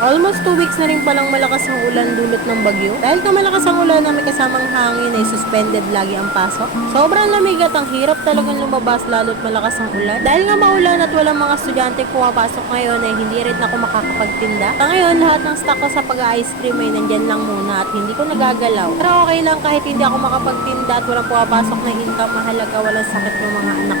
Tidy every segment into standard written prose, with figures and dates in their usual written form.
Almost 2 weeks na rin palang malakas ang ulan dulot ng bagyo. Dahil ka malakas ang ulan na may kasamang hangin ay suspended lagi ang pasok. Sobrang lamig at ang hirap talagang lumabas lalo't malakas ang ulan. Dahil nga maulan at walang mga estudyante pumapasok ngayon ay hindi rin ako makakapagtinda. Sa ngayon, lahat ng stock ko sa pag-ice cream ay nandyan lang muna at hindi ko nagagalaw. Pero okay lang kahit hindi ako makapagtinda at walang pumapasok na income, mahalaga walang sakit ng mga anak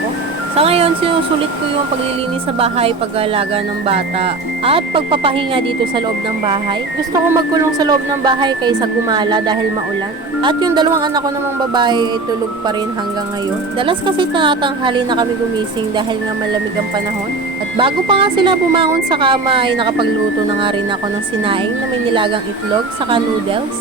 ko. Sa ngayon, sinusulit ko yung paglilinis sa bahay, pag-aalaga ng bata, at pagpapahinga dito sa loob ng bahay. Gusto ko magkulong sa loob ng bahay kaysa gumala dahil maulan. At yung dalawang anak ko namang babae ay tulog pa rin hanggang ngayon. Dalas kasi tinatanghali na kami gumising dahil nga malamig ang panahon. At bago pa nga sila bumangon sa kama ay nakapagluto na nga rin ako ng sinaing na may nilagang itlog saka noodles.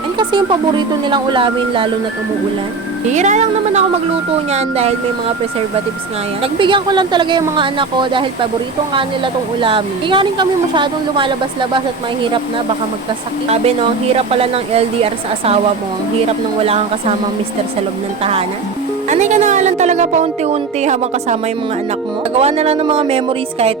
And kasi yung paborito nilang ulamin lalo na't umuulan. Hira lang naman ako magluto niyan dahil may mga preservatives nga yan. Nagbigyan ko lang talaga yung mga anak ko dahil paborito nga nila tong ulamin. Hindi nga rin kami masyadong lumalabas-labas at mahirap na baka magkasakit. Sabi no, ang hirap pala ng LDR sa asawa mo. Ang hirap nang wala kang kasamang mister sa loob ng tahanan. Anay ka na nga lang talaga paunti-unti habang kasama yung mga anak mo. Nagawa na lang ng mga memories kahit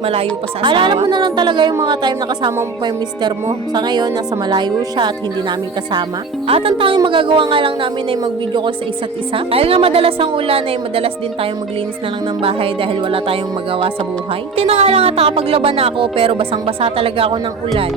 malayo pa sa asawa. Alala mo na lang talaga yung mga time na kasama mo pa yung mister mo. Sa ngayon, nasa malayo siya at hindi namin kasama. At ang tanging magagawa nga lang namin ay mag-video call sa isa't isa. Dahil nga madalas ang ulan ay madalas din tayong maglinis na lang ng bahay dahil wala tayong magawa sa buhay. Tinanga lang at nakapaglaban ako pero basang-basa talaga ako ng ulan.